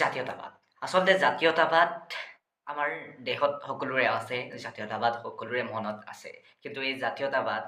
জাতীয়তাবাদ আচলতে জাতীয়তাবাদ আমাৰ দেশত সকলোৰে আছে, জাতীয়তাবাদ সকলোৰে মনত আছে। কিন্তু এই জাতীয়তাবাদ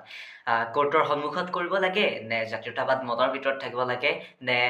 কোৰ্টৰ সন্মুখত কৰিব লাগে নে জাতীয়তাবাদ মনৰ ভিতৰত থাকিব লাগে নে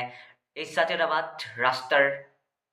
এই জাতীয়তাবাদ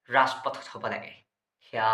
ৰাজপথত হ'ব লাগে, সেয়া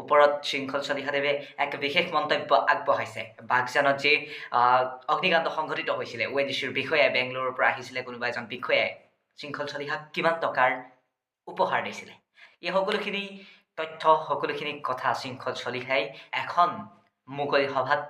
ওপৰত শৃংখল চলিহাদেৱে এক বিশেষ মন্তব্য আগবঢ়াইছে। বাঘজানত যি অগ্নিকাণ্ড সংঘটিত হৈছিলে, ONGCৰ বিষয়াই বেংগলোৰৰ পৰা আহিছিলে কোনোবা এজন বিষয়াই শৃংখল চলিহাক কিমান টকাৰ উপহাৰ দিছিলে, এই সকলোখিনি তথ্য সকলোখিনি কথা শৃংখল চলিহাই এখন মুকলি সভাত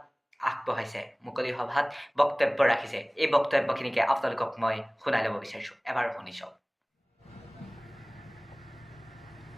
আগবঢ়াইছে, মুকলি সভাত বক্তব্য ৰাখিছে। এই বক্তব্যখিনিকে আপোনালোকক মই শুনাই ল'ব বিচাৰিছোঁ, এবাৰ শুনি চাওক।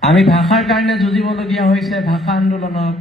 আমি ভাষাৰ কাৰণে যুঁজিবলগীয়া হৈছে, ভাষা আন্দোলনত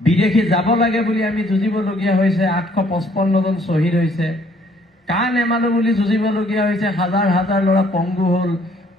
বিদেশী যাব লাগে বুলি আমি যুঁজিবলগীয়া হৈছে, 855 জন শ্বহীদ হৈছে। কাণ এমালো বুলি যুঁজিবলগীয়া হৈছে, হাজাৰ হাজাৰ ল'ৰা পংগু হ'ল,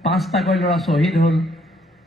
5টাকৈ ল'ৰা শ্বহীদ হ'ল।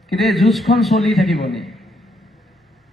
কিন্তু এই যুঁজখন চলি থাকিব নি?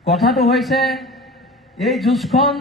কথাটো হৈছে এই যুঁজখন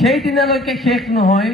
সেই দিনালৈকে শেষ নহয়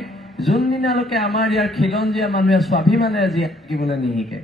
যোনদিনালৈকে আমাৰ ইয়াৰ খিলঞ্জীয়া মানুহে স্বাভিমানেৰে জীয়াই থাকিবলৈ নিশিকে।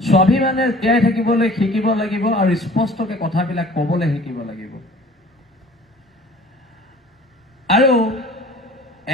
স্বাভিমানে জীয়াই থাকিবলৈ শিকিব লাগিব আৰু স্পষ্টকৈ কথাবিলাক ক'বলৈ শিকিব লাগিব। আৰু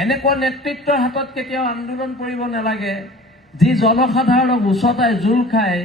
এনেকুৱা নেতৃত্বৰ হাতত কেতিয়াও আন্দোলন কৰিব নালাগে যি জনসাধাৰণক উচতাই জোল খাই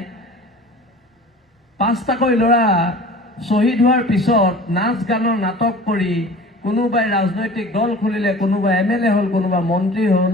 5টাকৈ ল'ৰা শ্বহীদ হোৱাৰ পিছত নাচ গানৰ নাটক কৰি কোনোবাই ৰাজনৈতিক দল খুলিলে, কোনোবা MLA হ'ল, কোনোবা মন্ত্ৰী হ'ল।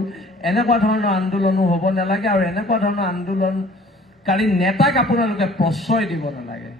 এনেকুৱা ধৰণৰ আন্দোলনো হ'ব নালাগে আৰু এনেকুৱা ধৰণৰ আন্দোলনকাৰী নেতাক আপোনালোকে প্ৰশ্ৰয় দিব নালাগে।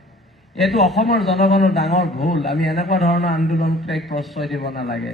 এইটো অসমৰ জনগণৰ ডাঙৰ ভুল। আমি এনেকুৱা ধৰণৰ আন্দোলনকাৰীক প্ৰশ্ৰয় দিব নালাগে।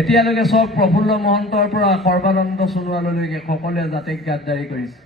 এতিয়ালৈকে চব প্ৰফুল্ল মহন্তৰ পৰা সৰ্বানন্দ সোণোৱাললৈকে সকলোৱে জাতিক গাদ্দাৰী কৰিছে,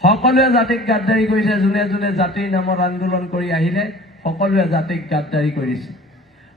সকলোৱে জাতিক গাদ্দাৰী কৰিছে। যোনে যোনে জাতিৰ নামত আন্দোলন কৰি আহিলে সকলোৱে জাতিক গাদ্দাৰী কৰিছে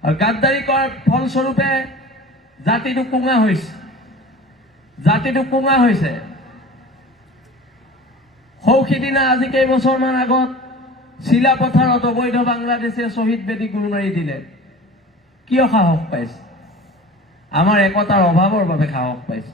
আৰু গাদ্দাৰী কৰাৰ ফলস্বৰূপে জাতিটো কোঙা হৈছে, জাতিটো কোঙা হৈছে। সৌসিদিনা আজি কেইবছৰমান আগত চিলাপথাৰত অবৈধ বাংলাদেশে শ্বহীদ বেদী গুৰ মাৰি দিলে। কিয় সাহস পাইছে? আমাৰ একতাৰ অভাৱৰ বাবে সাহস পাইছে।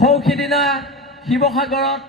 সৌসিদিনা শিৱসাগৰত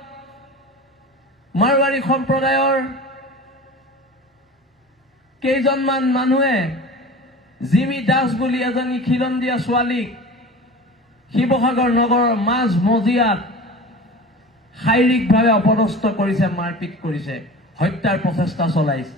মাৰোৱাৰী সম্প্ৰদায়ৰ কেইজনমান মানুহে জিমি দাস বুলি এজনী খিলঞ্জীয়া ছোৱালীক শিৱসাগৰ নগৰৰ মাজ মজিয়াত শাৰীৰিকভাৱে অপদস্থ কৰিছে, মাৰপিট কৰিছে, হত্যাৰ প্ৰচেষ্টা চলাইছে।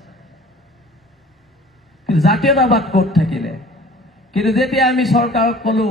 জাতীয়তাবাদ ক'ত থাকিলে? কিন্তু যেতিয়া আমি চৰকাৰক ক'লো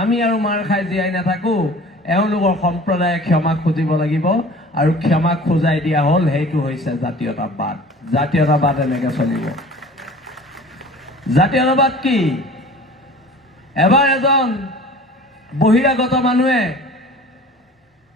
আমি আৰু মাৰ খাই জীয়াই নাথাকো, এওঁলোকৰ সম্প্ৰদায়ে ক্ষমা খুজিব লাগিব আৰু ক্ষমা খোজাই দিয়া হ'ল। সেইটো হৈছে জাতীয়তাবাদ। জাতীয়তাবাদ এনেকে চলিব। জাতীয়তাবাদ কি? এবাৰ এজন বহিৰাগত মানুহে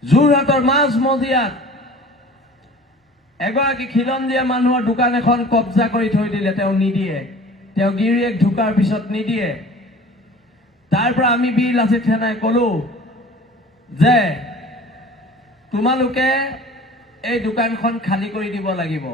যোৰহাটৰ মাজ মজিয়াত এগৰাকী খিলঞ্জীয়া মানুহৰ দোকান এখন কব্জা কৰি থৈ দিলে। তেওঁ নিদিয়ে, তেওঁ গিৰিয়েক ঢুকাৰ পিছত নিদিয়ে। তাৰ পৰা আমি বীৰ লাচিত সেনাই ক'লো যে তোমালোকে এই দোকানখন খালী কৰি দিব লাগিব।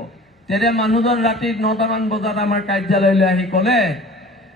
তেতিয়া মানুহজন ৰাতি 9টামান বজাত আমাৰ কাৰ্যালয়লৈ আহি ক'লে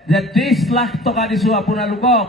যে 30 লাখ টকা দিছো আপোনালোকক,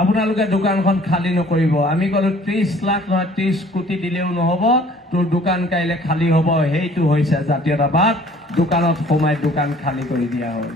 আপোনালোকে দোকানখন খালী নকৰিব। আমি ক'লো 30 লাখ নহয়, 30 কোটি দিলেও নহ'ব, তোৰ দোকান কাইলৈ খালী হ'ব। সেইটো হৈছে জাতীয়তাবাদ। দোকানত সোমাই দোকান খালী কৰি দিয়া হ'ল।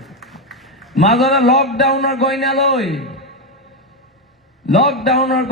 মাজতে লকডাউনৰ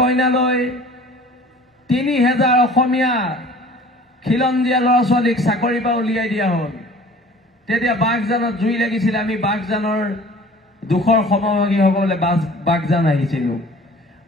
গইনা লৈ 3000 অসমীয়া খিলঞ্জীয়া ল'ৰা ছোৱালীক চাকৰিৰ পৰা উলিয়াই দিয়া হ'ল। তেতিয়া বাঘজানত জুই লাগিছিলে, আমি বাঘজানৰ দুখৰ সমভাগী হ'বলৈ বাঘজান আহিছিলোঁ।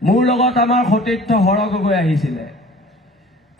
মোৰ লগত আমাৰ সতীৰ্থ হৰ গগৈ আহিছিলে।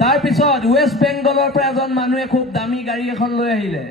তাৰপিছত ৱেষ্ট বেংগলৰ পৰা এজন মানুহে খুব দামী গাড়ী এখন লৈ আহিলে।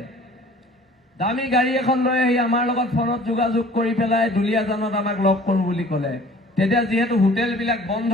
দামী গাড়ী এখন লৈ আহি আমাৰ লগত ফোনত যোগাযোগ কৰি পেলাই দুলীয়াজানত আমাক লগ কৰোঁ বুলি ক'লে। তেতিয়া যিহেতু হোটেলবিলাক বন্ধ,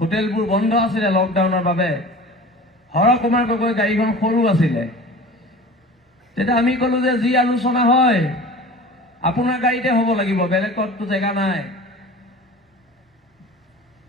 হোটেলবোৰ বন্ধ আছিলে লকডাউনৰ বাবে, হৰ কুমাৰ গগৈ গাড়ীখন সৰু আছিলে। তেতিয়া আমি ক'লো যে যি আলোচনা হয় আপোনাৰ গাড়ীতে হ'ব লাগিব, বেলেগতো জেগা নাই।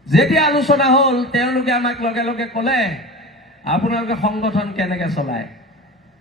যেতিয়া আলোচনা হ'ল তেওঁলোকে আমাক লগে লগে ক'লে আপোনালোকে সংগঠন কেনেকে চলায়।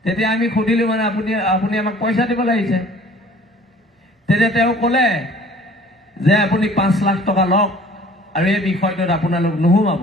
তেতিয়া আমি সুধিলো মানে আপুনি আমাক পইচা দিব লাগিছে। তেতিয়া তেওঁ ক'লে যে আপুনি 5 লাখ টকা লওক আৰু এই বিষয়টোত আপোনালোক নুসুমাব।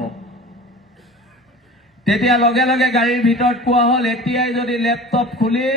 তেতিয়া লগে লগে গাড়ীৰ ভিতৰত কোৱা হ'ল এতিয়াই যদি লেপটপ খুলি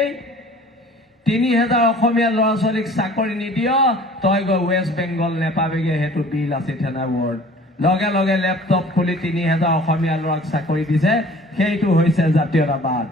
৩,০০০ অসমীয়া ল'ৰা ছোৱালীক চাকৰি নিদিয় তই গৈ ৱেষ্ট বেংগল নেপাবিগে সেইটো বিল আছে থানা ৱৰ্ড লগে লগে লেপটপ খুলি ৩,০০০ অসমীয়া ল'ৰাক চাকৰি দিছে সেইটো হৈছে জাতীয়তাবাদ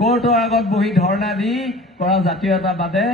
কোৰ্টৰ আগত বহি ধৰ্ণা দি কৰা জাতীয়তাবাদে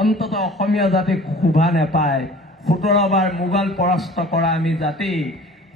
অন্তত অসমীয়া জাতিক শোভা নেপায় ১৭ বাৰ মোগল পৰাস্ত কৰা আমি জাতি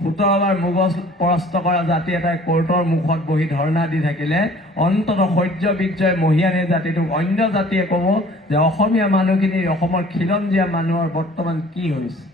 ১৭ বাৰ মোগল পৰাস্ত কৰা জাতি এটাই কোৰ্টৰ মুখত বহি ধৰ্ণা দি থাকিলে অন্তত সহ্য বিজয় মহিয়ানী জাতিটোক অন্য জাতিয়ে ক'ব যে অসমীয়া মানুহখিনি অসমৰ খিলঞ্জীয়া মানুহৰ বৰ্তমান কি হৈছে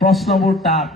প্ৰশ্নবোৰ তাত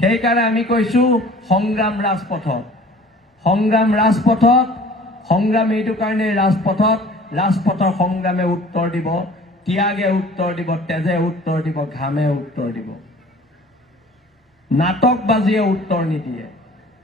সেইকাৰণে আমি কৈছোঁ সংগ্ৰাম ৰাজপথত সংগ্ৰাম এইটো কাৰণে ৰাজপথৰ সংগ্ৰামে উত্তৰ দিব ত্যাগে উত্তৰ দিব তেজে উত্তৰ দিব ঘামে উত্তৰ দিব নাটকবাজিয়ে উত্তৰ নিদিয়ে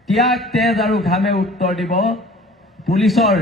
ত্যাগ তেজ আৰু ঘামে উত্তৰ দিব পুলিচৰ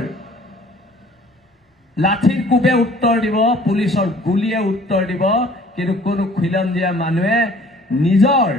লাঠিৰ কোবে উত্তৰ দিব পুলিচৰ গুলিয়ে উত্তৰ দিব কিন্তু কোনো খিলঞ্জীয়া মানুহে নিজৰ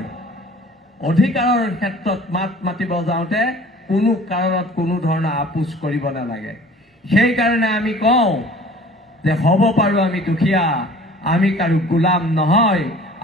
অধিকাৰৰ ক্ষেত্ৰত মাত মাতিব যাওঁতে কোনো কাৰণত কোনো ধৰণৰ আপোচ কৰিব নালাগে সেইকাৰণে আমি কওঁ যে হ'ব পাৰোঁ আমি দুখীয়া আমি কাৰো গোলাম নহয়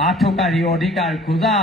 আঠুকাৰী অধিকাৰ খোজা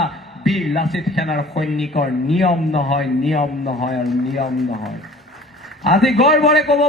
বীৰ লাচিত সেনাৰ সৈনিকৰ নিয়ম নহয় আজি গৰ্বৰে ক'ব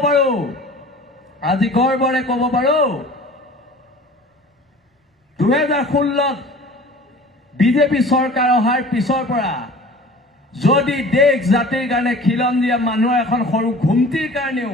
পাৰোঁ ২০১৬ বিজেপি চৰকাৰ অহাৰ পিছৰ পৰা যদি দেশ জাতিৰ কাৰণে খিলঞ্জীয়া মানুহৰ এখন সৰু ঘুমটিৰ কাৰণেও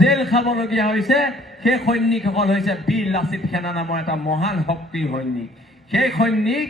জেল খাবলগীয়া হৈছে সেই সৈনিকসকল হৈছে বীৰ লাচিত সেনা নামৰ এটা মহান শক্তিৰ সৈনিক সেই সৈনিক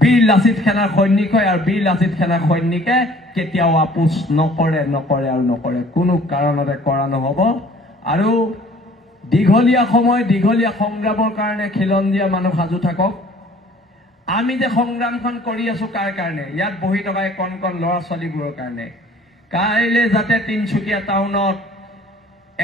বীৰ লাচিত সেনাৰ সৈনিক হয় আৰু বীৰ লাচিত সেনাৰ সৈনিকে কেতিয়াও আপোচ নকৰে কোনো কাৰণতে কৰা নহ'ব আৰু দীঘলীয়া সংগ্ৰামৰ কাৰণে খিলঞ্জীয়া মানুহ সাজু থাকক আমি যে সংগ্ৰামখন কৰি আছো কাৰ কাৰণে ইয়াত বহি থকা কণ ল'ৰা ছোৱালীবোৰৰ কাৰণে কাইলৈ যাতে তিনচুকীয়া টাউনত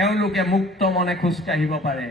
এওঁলোকে মুক্ত মনে খোজকাঢ়িব পাৰে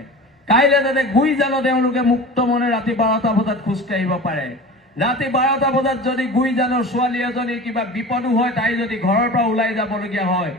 কাইলৈ যাতে গুইজানত এওঁলোকে মুক্ত মনে ৰাতি ১২টা বজাত খোজকাঢ়িব পাৰে ৰাতি ১২টা বজাত যদি গুইজানৰ ছোৱালী এজনীৰ কিবা বিপদো হয় তাই যদি ঘৰৰ পৰা ওলাই যাবলগীয়া হয়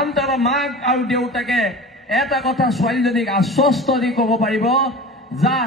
অন্তত মাক আৰু দেউতাকে এটা কথা ছোৱালীজনীক আশ্বস্ত দি ক'ব পাৰিব যা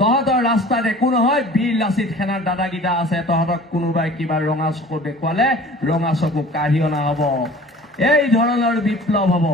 তহঁতৰ ৰাস্তাত একো নহয় বীৰ লাচিত সেনাৰ দাদাগীতা আছে তহঁতক কোনোবাই কিবা ৰঙা চকু দেখুৱালে ৰঙা চকু কাঢ়ি অনা হ'ব এই ধৰণৰ বিপ্লৱ হ'ব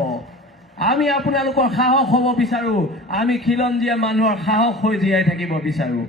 আমি আপোনালোকৰ সাহস হ'ব বিচাৰোঁ আমি খিলঞ্জীয়া মানুহৰ সাহস হৈ জীয়াই থাকিব বিচাৰোঁ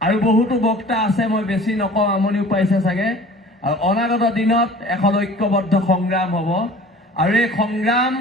আৰু বহুতো বক্তা আছে মই বেছি নকওঁ আমনিও পাইছে চাগে আৰু অনাগত দিনত এখন ঐক্যবদ্ধ সংগ্ৰাম হ'ব আৰু এই সংগ্ৰাম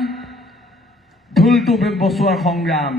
ঢোলটো বচোৱাৰ সংগ্ৰাম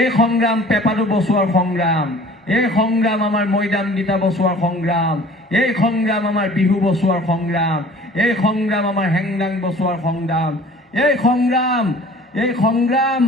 এই সংগ্ৰাম পেপাটো বচোৱাৰ সংগ্ৰাম এই সংগ্ৰাম আমাৰ মৈদামগীতা বচোৱাৰ সংগ্ৰাম এই সংগ্ৰাম আমাৰ বিহু বচোৱাৰ সংগ্ৰাম এই সংগ্ৰাম আমাৰ হেংদাং বচোৱাৰ সংগ্ৰাম এই সংগ্ৰাম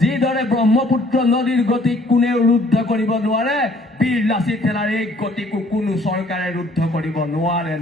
যিদৰে ব্ৰহ্মপুত্ৰ নদীৰ গতিক কোনেও ৰুদ্ধ কৰিব নোৱাৰে বীৰ লাচিত সেনাৰ এই গতিকো কোনো চৰকাৰে ৰুদ্ধ কৰিব নোৱাৰে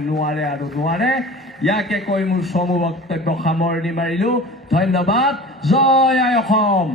ইয়াকে কৈ মোৰ চমু বক্তব্য সামৰণি মাৰিলোঁ ধন্যবাদ জয় আই অসম।